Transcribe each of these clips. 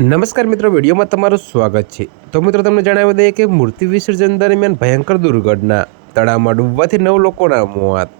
નમસ્કાર મિત્રો, વિડીયોમાં તમારું સ્વાગત છે। તો મિત્રો તમને જણાવી દઈએ કે મૂર્તિ વિસર્જન દરમિયાન ભયંકર દુર્ઘટના, તળાવમાં ડૂબવાથી 9 લોકોના મોત।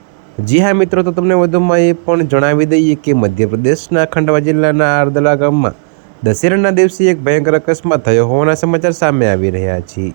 જી હા મિત્રો, તો તમને વધુમાં એ પણ જણાવી દઈએ કે મધ્યપ્રદેશના ખંડવા જિલ્લાના આરદલા ગામમાં દશેરાના દિવસે એક ભયંકર અકસ્માત થયો હોવાના સમાચાર સામે આવી રહ્યા છે।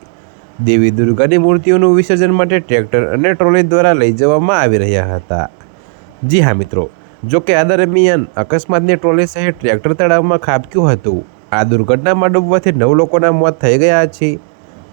દેવી દુર્ગાની મૂર્તિઓનું વિસર્જન માટે ટ્રેક્ટર અને ટ્રોલી દ્વારા લઈ જવામાં આવી રહ્યા હતા। જી હા મિત્રો, જો કે આ દરમિયાન અકસ્માતની ટ્રોલી સહિત ટ્રેક્ટર તળાવમાં ખાબક્યું હતું। આ દુર્ઘટનામાં ડૂબવાથી 9 લોકોના મોત થઈ ગયા છે।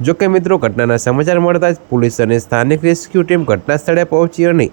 જો કે મિત્રો, ઘટનાના સમાચાર મળતા જ પોલીસ અને સ્થાનિક રેસ્ક્યુ ટીમ ઘટના સ્થળે પહોંચી અને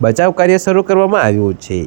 બચાવ કાર્ય શરૂ કરવામાં આવ્યું છે।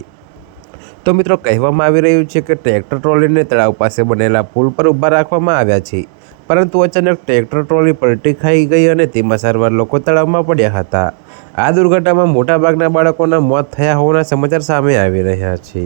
તો મિત્રો, કહેવામાં આવી રહ્યું છે કે ટ્રેક્ટર ટ્રોલીને તળાવ પાસે બનેલા પુલ પર ઊભા રાખવામાં આવ્યા છે, પરંતુ અચાનક ટ્રેક્ટર ટ્રોલી પલટી ખાઈ ગઈ અને તેમાં સવાર લોકો તળાવમાં પડ્યા હતા। આ દુર્ઘટનામાં મોટાભાગના બાળકોના મોત થયા હોવાના સમાચાર સામે આવી રહ્યા છે।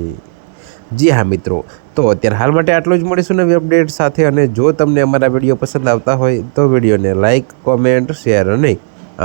જી હા મિત્રો, તો અત્યારે હાલ માટે આટલું જ। મળીશું નવી અપડેટ સાથે, અને જો તમને અમારા વિડીયો પસંદ આવતા હોય તો વિડીયોને લાઇક, કોમેન્ટ, શેર અને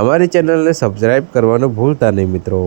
અમારી ચેનલને સબસ્ક્રાઈબ કરવાનું ભૂલતા નહીં મિત્રો।